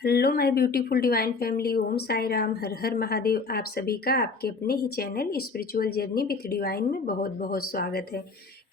Hello my beautiful divine family. Om Sai Ram, Har Har Mahadev. आप सभी का आपके अपने ही channel spiritual journey with divine में बहुत बहुत स्वागत है।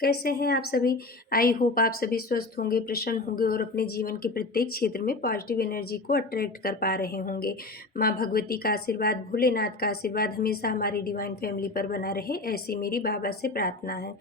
कैसे हैं आप सभी? आई होप आप सभी स्वस्थ होंगे, प्रसन्न होंगे और अपने जीवन के प्रत्येक क्षेत्र में पॉजिटिव एनर्जी को अट्रैक्ट कर पा रहे होंगे। माँ भगवती का आशीर्वाद, भोलेनाथ का आशीर्वाद हमेशा हमारी डिवाइन फैमिली पर बना रहे, ऐसी मेरी बाबा से प्रार्थना है।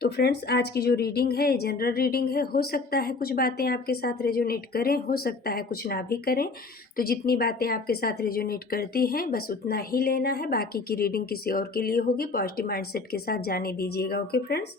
तो फ्रेंड्स, आज की जो रीडिंग है ये जनरल रीडिंग है। हो सकता है कुछ बातें आपके साथ रेजोनेट करें, हो सकता है कुछ ना भी करें। तो जितनी बातें आपके साथ रेजोनेट करती हैं बस उतना ही लेना है, बाकी की रीडिंग किसी और के लिए होगी। पॉजिटिव माइंडसेट के साथ जाने दीजिएगा। ओके फ्रेंड्स,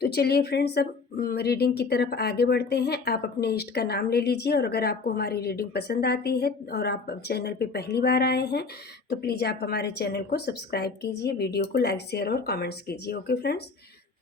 तो चलिए फ्रेंड्स, अब रीडिंग की तरफ आगे बढ़ते हैं। आप अपने इष्ट का नाम ले लीजिए और अगर आपको हमारी रीडिंग पसंद आती है और आप चैनल पे पहली बार आए हैं तो प्लीज़ आप हमारे चैनल को सब्सक्राइब कीजिए, वीडियो को लाइक शेयर और कमेंट्स कीजिए। ओके फ्रेंड्स,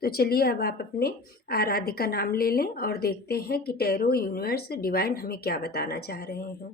तो चलिए अब आप अपने आराध्य का नाम ले लें और देखते हैं कि टैरो, यूनिवर्स, डिवाइन हमें क्या बताना चाह रहे हैं।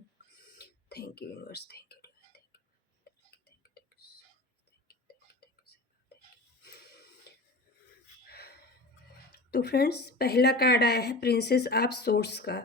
Thank you universe, thank you. तो फ्रेंड्स, पहला कार्ड आया है प्रिंसेस ऑफ सोर्स का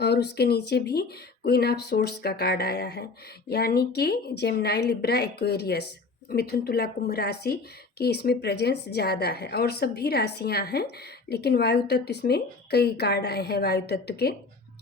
और उसके नीचे भी क्वीन ऑफ सोर्स का कार्ड आया है, यानी कि जेमिनी, लिब्रा, एक्वेरियस, मिथुन, तुला, कुंभ राशि की इसमें प्रेजेंस ज़्यादा है। और सब भी राशियां हैं लेकिन वायु तत्व इसमें कई कार्ड आए हैं वायु तत्व के।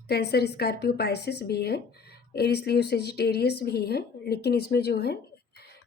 कैंसर, स्कॉर्पियो, पाइसिस भी है, एरिस, लियो, सेजिटेरियस भी है, लेकिन इसमें जो है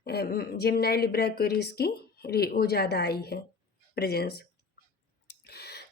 जेमिनी, लिब्रा, एक्वेरियस की वो ज़्यादा आई है प्रेजेंस।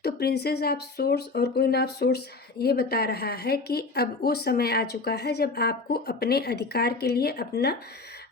तो प्रिंसेस ऑफ सोर्स और क्वीन ऑफ सोर्स ये बता रहा है कि अब वो समय आ चुका है जब आपको अपने अधिकार के लिए,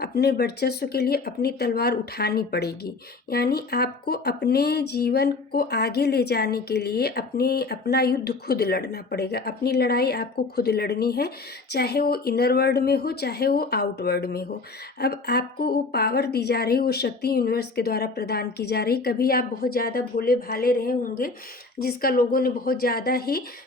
अपने वर्चस्व के लिए अपनी तलवार उठानी पड़ेगी। यानी आपको अपने जीवन को आगे ले जाने के लिए अपना युद्ध खुद लड़ना पड़ेगा। अपनी लड़ाई आपको खुद लड़नी है, चाहे वो इनर वर्ल्ड में हो चाहे वो आउटवर्ल्ड में हो। अब आपको वो पावर दी जा रही, वो शक्ति यूनिवर्स के द्वारा प्रदान की जा रही। कभी आप बहुत ज़्यादा भोले भाले रहे होंगे जिसका लोगों ने बहुत ज़्यादा ही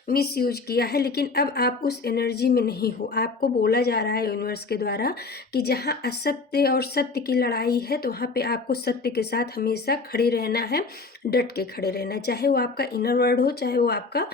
मिस यूज किया है, लेकिन अब आप उस एनर्जी में नहीं हो। आपको बोला जा रहा है यूनिवर्स के द्वारा कि जहाँ असत्य और सत्य की लड़ाई है तो वहाँ पे आपको सत्य के साथ हमेशा खड़े रहना है, डट के खड़े रहना है। चाहे वो आपका इनर वर्ल्ड हो चाहे वो आपका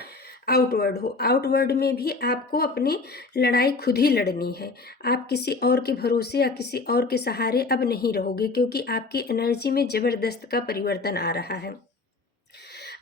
आउटवर्ड हो। आउटवर्ड में भी आपको अपनी लड़ाई खुद ही लड़नी है। आप किसी और के भरोसे या किसी और के सहारे अब नहीं रहोगे, क्योंकि आपकी एनर्जी में ज़बरदस्त का परिवर्तन आ रहा है।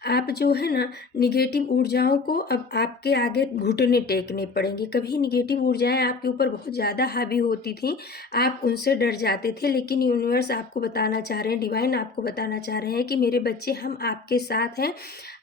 आप जो है ना, निगेटिव ऊर्जाओं को अब आपके आगे घुटने टेकने पड़ेंगे। कभी निगेटिव ऊर्जाएं आपके ऊपर बहुत ज़्यादा हावी होती थी, आप उनसे डर जाते थे, लेकिन यूनिवर्स आपको बताना चाह रहे हैं, डिवाइन आपको बताना चाह रहे हैं कि मेरे बच्चे, हम आपके साथ हैं।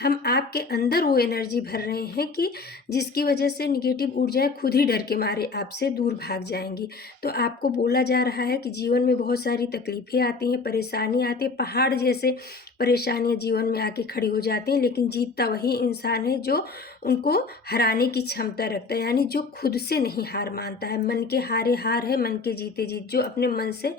हम आपके अंदर वो एनर्जी भर रहे हैं कि जिसकी वजह से निगेटिव ऊर्जाएं खुद ही डर के मारे आपसे दूर भाग जाएंगी। तो आपको बोला जा रहा है कि जीवन में बहुत सारी तकलीफें आती हैं, परेशानी आती है, पहाड़ जैसे परेशानियां जीवन में आके खड़ी हो जाती हैं, लेकिन जीतता वही इंसान है जो उनको हराने की क्षमता रखता है। यानी जो खुद से नहीं हार मानता है। मन के हारे हार है, मन के जीते जीत। जो अपने मन से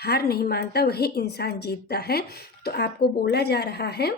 हार नहीं मानता वही इंसान जीतता है। तो आपको बोला जा रहा है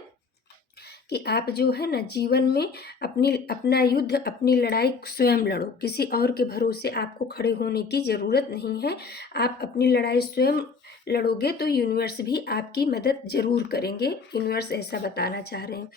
कि आप जो है ना, जीवन में अपना युद्ध, अपनी लड़ाई स्वयं लड़ो। किसी और के भरोसे आपको खड़े होने की ज़रूरत नहीं है। आप अपनी लड़ाई स्वयं लड़ोगे तो यूनिवर्स भी आपकी मदद ज़रूर करेंगे। यूनिवर्स ऐसा बताना चाह रहे हैं।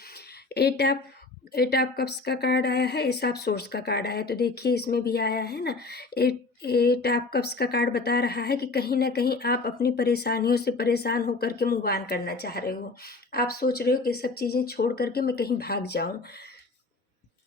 Eight of eight of cups का कार्ड आया है, एस ऑफ सोर्स का कार्ड आया है। तो देखिए इसमें भी आया है ना, एट ऑफ कप्स का कार्ड बता रहा है कि कहीं ना कहीं आप अपनी परेशानियों से परेशान होकर के मूव ऑन करना चाह रहे हो। आप सोच रहे हो कि सब चीज़ें छोड़ करके मैं कहीं भाग जाऊं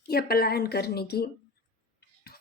या पलायन करने की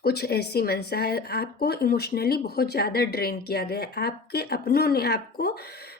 कुछ ऐसी मंशा है। आपको इमोशनली बहुत ज़्यादा ड्रेन किया गया है। आपके अपनों ने आपको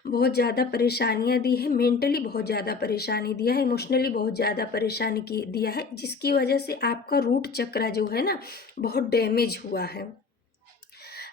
बहुत ज़्यादा परेशानियां दी है, मेंटली बहुत ज़्यादा परेशानी दिया है, इमोशनली बहुत ज़्यादा परेशानी की दिया है, जिसकी वजह से आपका रूट चक्र जो है ना, बहुत डैमेज हुआ है।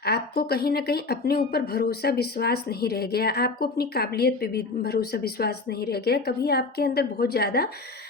आपको कहीं ना कहीं अपने ऊपर भरोसा विश्वास नहीं रह गया। आपको अपनी काबिलियत पे भी भरोसा विश्वास नहीं रह गया। कभी आपके अंदर बहुत ज़्यादा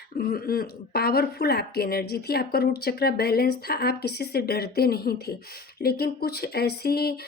पावरफुल आपकी एनर्जी थी, आपका रूट चक्र बैलेंस था, आप किसी से डरते नहीं थे। लेकिन कुछ ऐसी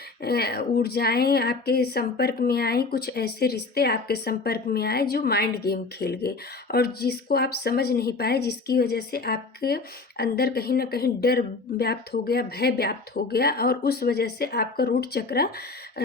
ऊर्जाएं आपके संपर्क में आई, कुछ ऐसे रिश्ते आपके संपर्क में आए जो माइंड गेम खेल गए और जिसको आप समझ नहीं पाए, जिसकी वजह से आपके अंदर कहीं ना कहीं डर व्याप्त हो गया, भय व्याप्त हो गया और उस वजह से आपका रूट चक्र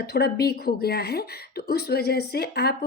थोड़ा वीक हो गया है। तो उस वजह से आप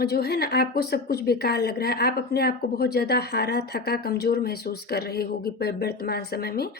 जो है ना, आपको सब कुछ बेकार लग रहा है। आप अपने आप को बहुत ज़्यादा हारा, थका, कमज़ोर महसूस कर रहे होगे वर्तमान समय में।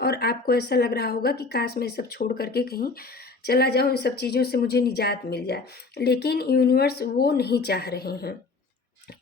और आपको ऐसा लग रहा होगा कि काश मैं सब छोड़ करके कहीं चला जाऊँ, इन सब चीज़ों से मुझे निजात मिल जाए। लेकिन यूनिवर्स वो नहीं चाह रहे हैं।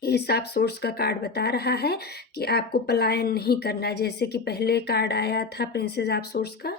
इस आप सोर्स का कार्ड बता रहा है कि आपको पलायन नहीं करना है। जैसे कि पहले कार्ड आया था प्रिंसेस ऑफ सोर्स का,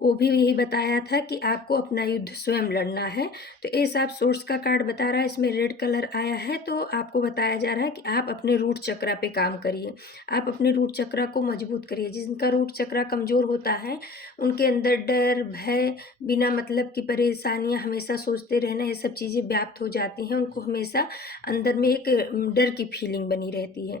वो भी यही बताया था कि आपको अपना युद्ध स्वयं लड़ना है। तो इस आप सोर्स का कार्ड बता रहा है, इसमें रेड कलर आया है, तो आपको बताया जा रहा है कि आप अपने रूट चक्रा पे काम करिए। आप अपने रूट चक्रा को मजबूत करिए। जिनका रूट चक्रा कमज़ोर होता है, उनके अंदर डर, भय, बिना मतलब की परेशानियाँ, हमेशा सोचते रहना, ये सब चीज़ें व्याप्त हो जाती हैं। उनको हमेशा अंदर में एक डर की फीलिंग बनी रहती है।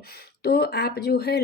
तो आप जो है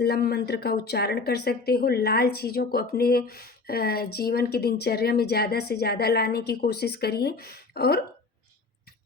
लम मंत्र का उच्चारण कर सकते हो। लाल चीज़ों को अपने जीवन की दिनचर्या में ज़्यादा से ज़्यादा लाने की कोशिश करिए और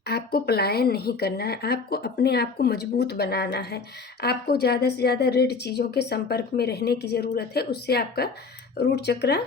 आपको पलायन नहीं करना है, आपको अपने आप को मजबूत बनाना है। आपको ज़्यादा से ज़्यादा रेड चीज़ों के संपर्क में रहने की ज़रूरत है, उससे आपका रूट चक्रा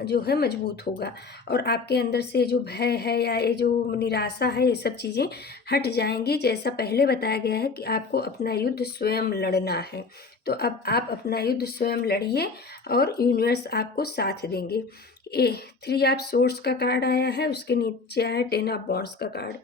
जो है मजबूत होगा और आपके अंदर से जो भय है या ये जो निराशा है, ये सब चीज़ें हट जाएँगी। जैसा पहले बताया गया है कि आपको अपना युद्ध स्वयं लड़ना है। तो अब आप अपना युद्ध स्वयं लड़िए और यूनिवर्स आपको साथ देंगे। 3 ऑफ सोर्ड्स का कार्ड आया है, उसके नीचे आया 10 ऑफ वॉन्ड्स का कार्ड।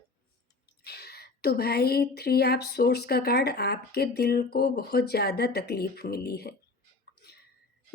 तो भाई 3 ऑफ सोर्ड्स का कार्ड, आपके दिल को बहुत ज़्यादा तकलीफ मिली है।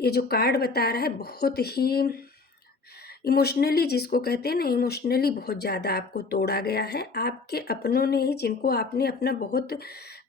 ये जो कार्ड बता रहा है बहुत ही इमोशनली, जिसको कहते हैं ना, इमोशनली बहुत ज़्यादा आपको तोड़ा गया है। आपके अपनों ने ही, जिनको आपने अपना बहुत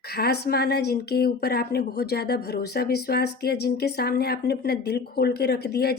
खास माना, जिनके ऊपर आपने बहुत ज़्यादा भरोसा विश्वास किया, जिनके सामने आपने अपना दिल खोल के रख दिया,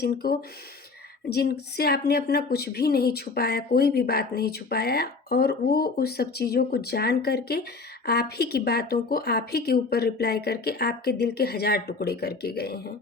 जिनसे आपने अपना कुछ भी नहीं छुपाया, कोई भी बात नहीं छुपाया, और वो उस सब चीज़ों को जान करके आप ही की बातों को आप ही के ऊपर रिप्लाई करके आपके दिल के 1000 टुकड़े करके गए हैं।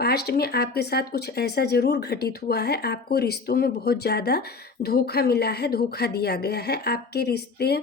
पास्ट में आपके साथ कुछ ऐसा ज़रूर घटित हुआ है, आपको रिश्तों में बहुत ज़्यादा धोखा मिला है, धोखा दिया गया है। आपके रिश्ते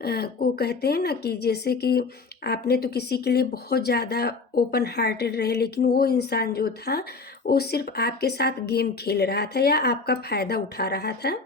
को कहते हैं ना कि जैसे कि आपने तो किसी के लिए बहुत ज़्यादा ओपन हार्टेड रहे, लेकिन वो इंसान जो था, वो सिर्फ़ आपके साथ गेम खेल रहा था या आपका फ़ायदा उठा रहा था।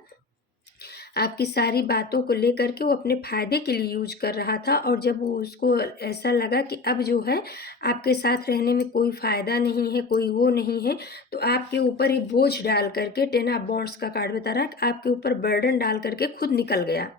आपकी सारी बातों को लेकर के वो अपने फ़ायदे के लिए यूज़ कर रहा था, और जब वो उसको ऐसा लगा कि अब जो है आपके साथ रहने में कोई फ़ायदा नहीं है, कोई वो नहीं है, तो आपके ऊपर ये बोझ डाल करके, 10 ऑफ वॉन्ड्स का कार्ड बता रहा है कि आपके ऊपर बर्डन डाल करके खुद निकल गया।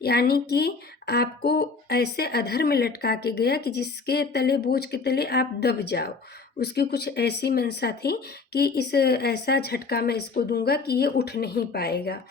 यानी कि आपको ऐसे अधर में लटका के गया कि जिसके तले, बोझ के तले आप दब जाओ। उसकी कुछ ऐसी मंशा थी कि इस ऐसा झटका मैं इसको दूँगा कि ये उठ नहीं पाएगा,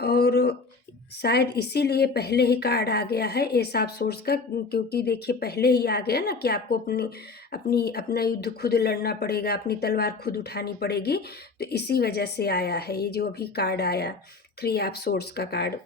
और शायद इसीलिए पहले ही कार्ड आ गया है एस ऑफ सोर्स का, क्योंकि देखिए पहले ही आ गया ना कि आपको अपनी अपनी अपना युद्ध खुद लड़ना पड़ेगा, अपनी तलवार खुद उठानी पड़ेगी। तो इसी वजह से आया है ये जो अभी कार्ड आया, 3 ऑफ सोर्स का कार्ड।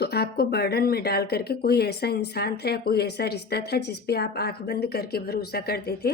तो आपको बर्डन में डाल करके कोई ऐसा इंसान था या कोई ऐसा रिश्ता था जिस पे आप आँख बंद करके भरोसा करते थे,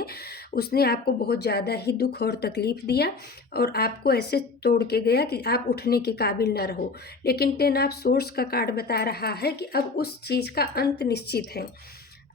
उसने आपको बहुत ज़्यादा ही दुःख और तकलीफ़ दिया और आपको ऐसे तोड़ के गया कि आप उठने के काबिल ना रहो। लेकिन 10 ऑफ सोर्स का कार्ड बता रहा है कि अब उस चीज़ का अंत निश्चित है।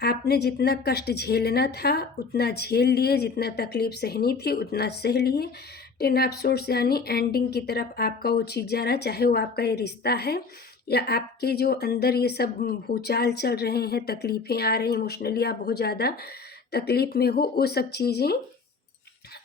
आपने जितना कष्ट झेलना था उतना झेल लिए, जितना तकलीफ़ सहनी थी उतना सह लिए। 10 ऑफ सोर्स यानी एंडिंग की तरफ आपका वो चीज़ जा रहा है, चाहे वो आपका ये रिश्ता है या आपके जो अंदर ये सब भूचाल चल रहे हैं, तकलीफ़ें आ रही हैं, इमोशनली आप बहुत ज़्यादा तकलीफ़ में हो, वो सब चीज़ें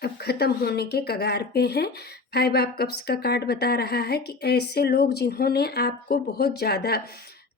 अब ख़त्म होने के कगार पे हैं। 5 ऑफ कप्स का कार्ड बता रहा है कि ऐसे लोग जिन्होंने आपको बहुत ज़्यादा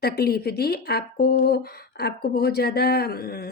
तकलीफ़ दी, आपको आपको बहुत ज़्यादा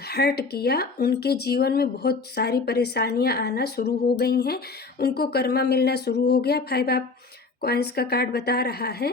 हर्ट किया, उनके जीवन में बहुत सारी परेशानियाँ आना शुरू हो गई हैं, उनको कर्मा मिलना शुरू हो गया। 5 ऑफ कॉइन्स का कार्ड बता रहा है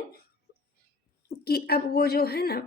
कि अब वो जो है ना,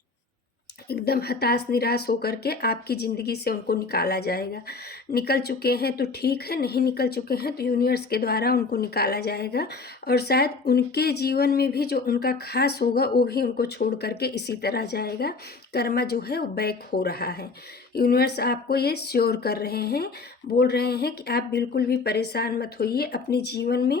एकदम हताश निराश होकर के आपकी ज़िंदगी से उनको निकाला जाएगा। निकल चुके हैं तो ठीक है, नहीं निकल चुके हैं तो यूनिवर्स के द्वारा उनको निकाला जाएगा, और शायद उनके जीवन में भी जो उनका ख़ास होगा वो भी उनको छोड़ कर के इसी तरह जाएगा। कर्मा जो है वो बैक हो रहा है। यूनिवर्स आपको ये श्योर कर रहे हैं, बोल रहे हैं कि आप बिल्कुल भी परेशान मत होइए। अपने जीवन में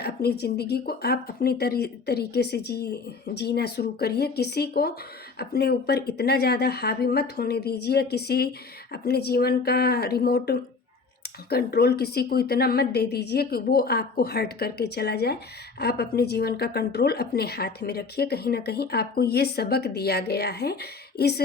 अपनी ज़िंदगी को आप अपनी तरीके से जीना शुरू करिए। किसी को अपने ऊपर इतना ज़्यादा हावी मत होने दीजिए, किसी अपने जीवन का रिमोट कंट्रोल किसी को इतना मत दे दीजिए कि वो आपको हर्ट करके चला जाए। आप अपने जीवन का कंट्रोल अपने हाथ में रखिए। कहीं न कहीं आपको ये सबक दिया गया है इस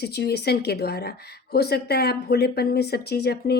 सिचुएशन के द्वारा। हो सकता है आप भोलेपन में सब चीज़ अपने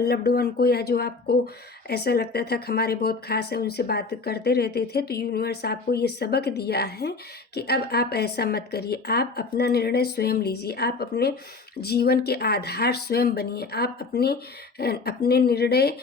लव्ड वन को, या जो आपको ऐसा लगता था कि हमारे बहुत ख़ास है, उनसे बात करते रहते थे, तो यूनिवर्स आपको ये सबक दिया है कि अब आप ऐसा मत करिए। आप अपना निर्णय स्वयं लीजिए, आप अपने जीवन के आधार स्वयं बनिए, आप अपने निर्णय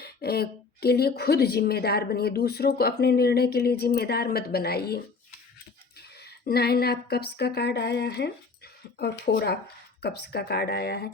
के लिए खुद ज़िम्मेदार बनिए, दूसरों को अपने निर्णय के लिए ज़िम्मेदार मत बनाइए। 9 ऑफ कप्स का कार्ड आया है और 4 ऑफ कप्स का कार्ड आया है।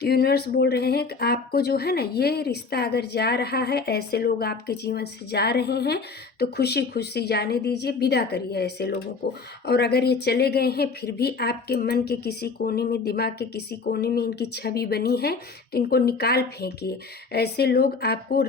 तो यूनिवर्स बोल रहे हैं कि आपको जो है ना, ये रिश्ता अगर जा रहा है, ऐसे लोग आपके जीवन से जा रहे हैं, तो खुशी खुशी जाने दीजिए, विदा करिए ऐसे लोगों को। और अगर ये चले गए हैं, फिर भी आपके मन के किसी कोने में, दिमाग के किसी कोने में इनकी छवि बनी है, तो इनको निकाल फेंकिए। ऐसे लोग आपको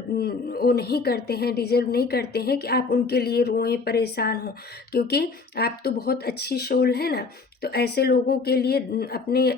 वो नहीं करते हैं, डिजर्व नहीं करते हैं कि आप उनके लिए रोएं, परेशान हों, क्योंकि आप तो बहुत अच्छी सोल है ना। तो ऐसे लोगों के लिए अपनी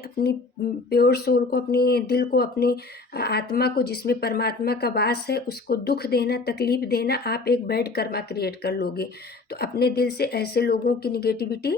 प्योर सोल को, अपने दिल को, अपनी आत्मा को, जिसमें परमात्मा का वास है, उसको दुख देना, तकलीफ देना, आप एक बैड कर्मा क्रिएट कर लोगे। तो अपने दिल से ऐसे लोगों की निगेटिविटी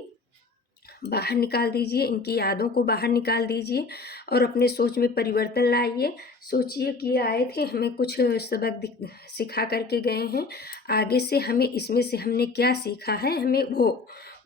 बाहर निकाल दीजिए, इनकी यादों को बाहर निकाल दीजिए और अपने सोच में परिवर्तन लाइए। सोचिए कि ये आए थे, हमें कुछ सबक सिखा करके गए हैं, आगे से हमें इसमें से हमने क्या सीखा है, हमें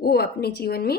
वो अपने जीवन में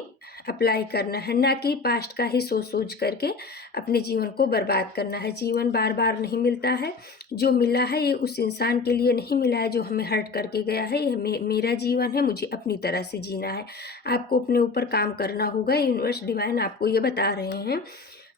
अप्लाई करना है, ना कि पास्ट का ही सोच करके अपने जीवन को बर्बाद करना है। जीवन बार बार नहीं मिलता है, जो मिला है ये उस इंसान के लिए नहीं मिला है जो हमें हर्ट करके गया है। ये मेरा जीवन है, मुझे अपनी तरह से जीना है। आपको अपने ऊपर काम करना होगा, यूनिवर्स डिवाइन आपको ये बता रहे हैं।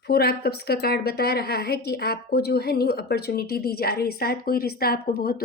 4 ऑफ कप्स का कार्ड बता रहा है कि आपको जो है न्यू अपॉर्चुनिटी दी जा रही है। शायद कोई रिश्ता आपको बहुत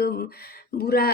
बुरा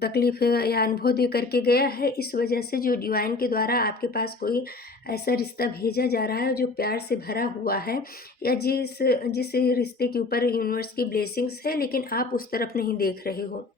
तकलीफ या अनुभव दे करके गया है, इस वजह से जो डिवाइन के द्वारा आपके पास कोई ऐसा रिश्ता भेजा जा रहा है जो प्यार से भरा हुआ है, या जिस रिश्ते के ऊपर यूनिवर्स की ब्लेसिंग्स है, लेकिन आप उस तरफ नहीं देख रहे हो,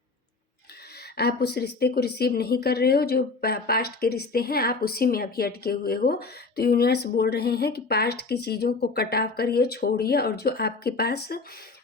आप उस रिश्ते को रिसीव नहीं कर रहे हो। जो पास्ट के रिश्ते हैं, आप उसी में अभी अटके हुए हो। तो यूनिवर्स बोल रहे हैं कि पास्ट की चीज़ों को कट ऑफ करिए, छोड़िए, और जो आपके पास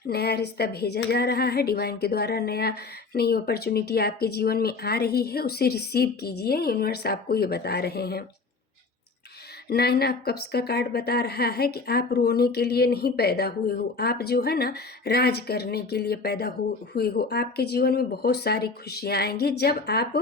नया रिश्ता भेजा जा रहा है डिवाइन के द्वारा, नई अपॉर्चुनिटी आपके जीवन में आ रही है, उसे रिसीव कीजिए। यूनिवर्स आपको ये बता रहे हैं। 9 ऑफ कप्स का कार्ड बता रहा है कि आप रोने के लिए नहीं पैदा हुए हो, आप जो है ना, राज करने के लिए पैदा हुए हो। आपके जीवन में बहुत सारी खुशियाँ आएंगी जब आप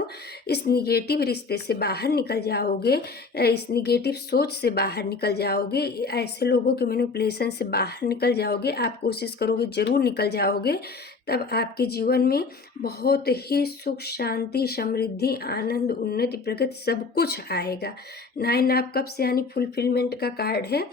इस निगेटिव रिश्ते से बाहर निकल जाओगे, इस निगेटिव सोच से बाहर निकल जाओगे, ऐसे लोगों के मैनिपुलेशन से बाहर निकल जाओगे। आप कोशिश करोगे, ज़रूर निकल जाओगे, तब आपके जीवन में बहुत ही सुख, शांति, समृद्धि, आनंद, उन्नति, प्रगति सब कुछ आएगा। 9 ऑफ कप्स यानी फुलफिलमेंट का कार्ड है।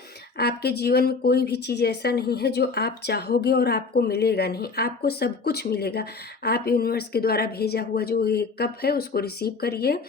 आपके जीवन में कोई भी चीज़ ऐसा नहीं है जो आप चाहोगे और आपको मिलेगा नहीं, आपको सब कुछ मिलेगा। आप यूनिवर्स के द्वारा भेजा हुआ जो ये कप है उसको रिसीव करिए,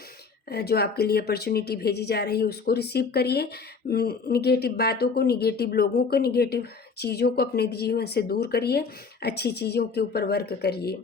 जो आपके लिए अपॉर्चुनिटी भेजी जा रही है उसको रिसीव करिए। निगेटिव बातों को, निगेटिव लोगों को, निगेटिव चीज़ों को अपने जीवन से दूर करिए, अच्छी चीज़ों के ऊपर वर्क करिए।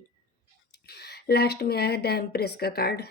लास्ट में आया द एम्प्रेस का कार्ड।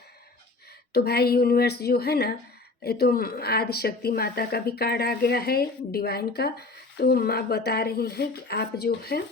तो भाई यूनिवर्स जो है ना, ये तो आदि शक्ति माता का भी कार्ड आ गया है, डिवाइन का। तो माँ बता रही हैं कि आप जो है,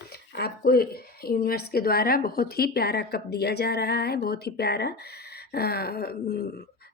आपको यूनिवर्स के द्वारा बहुत ही प्यारा कप दिया जा रहा है, बहुत ही प्यारा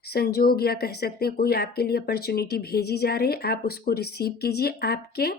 संजोग, या कह सकते हैं कोई आपके लिए अपॉर्चुनिटी भेजी जा रही है, आप उसको रिसीव कीजिए। आपके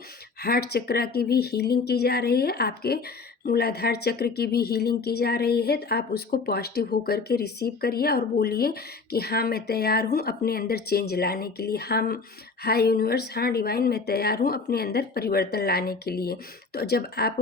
हार्ट चक्र की भी हीलिंग की जा रही है, आपके मूलाधार चक्र की भी हीलिंग की जा रही है। तो आप उसको पॉजिटिव होकर के रिसीव करिए और बोलिए कि हाँ, मैं तैयार हूँ अपने अंदर चेंज लाने के लिए। हाँ यूनिवर्स, हाँ डिवाइन, मैं तैयार हूँ अपने अंदर परिवर्तन लाने के लिए। तो जब आप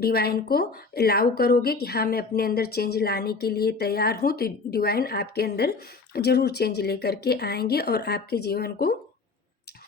डिवाइन को अलाउ करोगे कि हाँ मैं अपने अंदर चेंज लाने के लिए तैयार हूँ, तो डिवाइन आपके अंदर ज़रूर चेंज लेकर के आएंगे और आपके जीवन को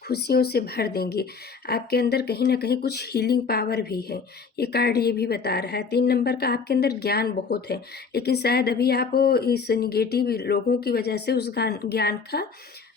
खुशियों से भर देंगे। आपके अंदर कहीं ना कहीं कुछ हीलिंग पावर भी है, ये कार्ड ये भी बता रहा है। 3 नंबर का, आपके अंदर ज्ञान बहुत है, लेकिन शायद अभी आप इस निगेटिव लोगों की वजह से उस ज्ञान का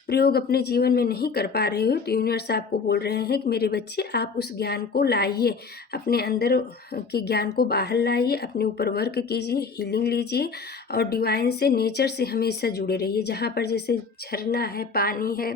प्रयोग अपने जीवन में नहीं कर पा रहे हो। तो यूनिवर्स आपको बोल रहे हैं कि मेरे बच्चे, आप उस ज्ञान को लाइए, अपने अंदर के ज्ञान को बाहर लाइए, अपने ऊपर वर्क कीजिए, हीलिंग लीजिए और डिवाइन से, नेचर से हमेशा जुड़े रहिए। जहाँ पर जैसे झरना है, पानी है,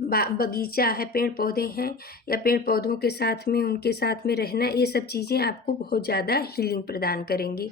बगीचा है, पेड़-पौधे हैं या पेड़-पौधों के साथ में उनके साथ में रहना, ये सब चीज़ें आपको बहुत ज़्यादा हीलिंग प्रदान करेंगी।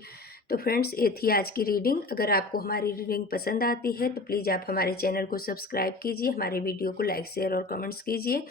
तो फ्रेंड्स, ये थी आज की रीडिंग। अगर आपको हमारी रीडिंग पसंद आती है तो प्लीज़ आप हमारे चैनल को सब्सक्राइब कीजिए, हमारे वीडियो को लाइक, शेयर और कमेंट्स कीजिए।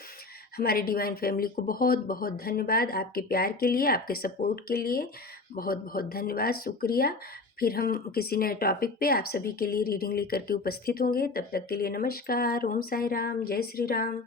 हमारी डिवाइन फैमिली को बहुत-बहुत धन्यवाद आपके प्यार के लिए, आपके सपोर्ट के लिए। बहुत-बहुत धन्यवाद, शुक्रिया। फिर हम किसी नए टॉपिक पे आप सभी के लिए रीडिंग लेकर के उपस्थित होंगे। तब तक के लिए नमस्कार, ओम साई राम, जय श्री राम।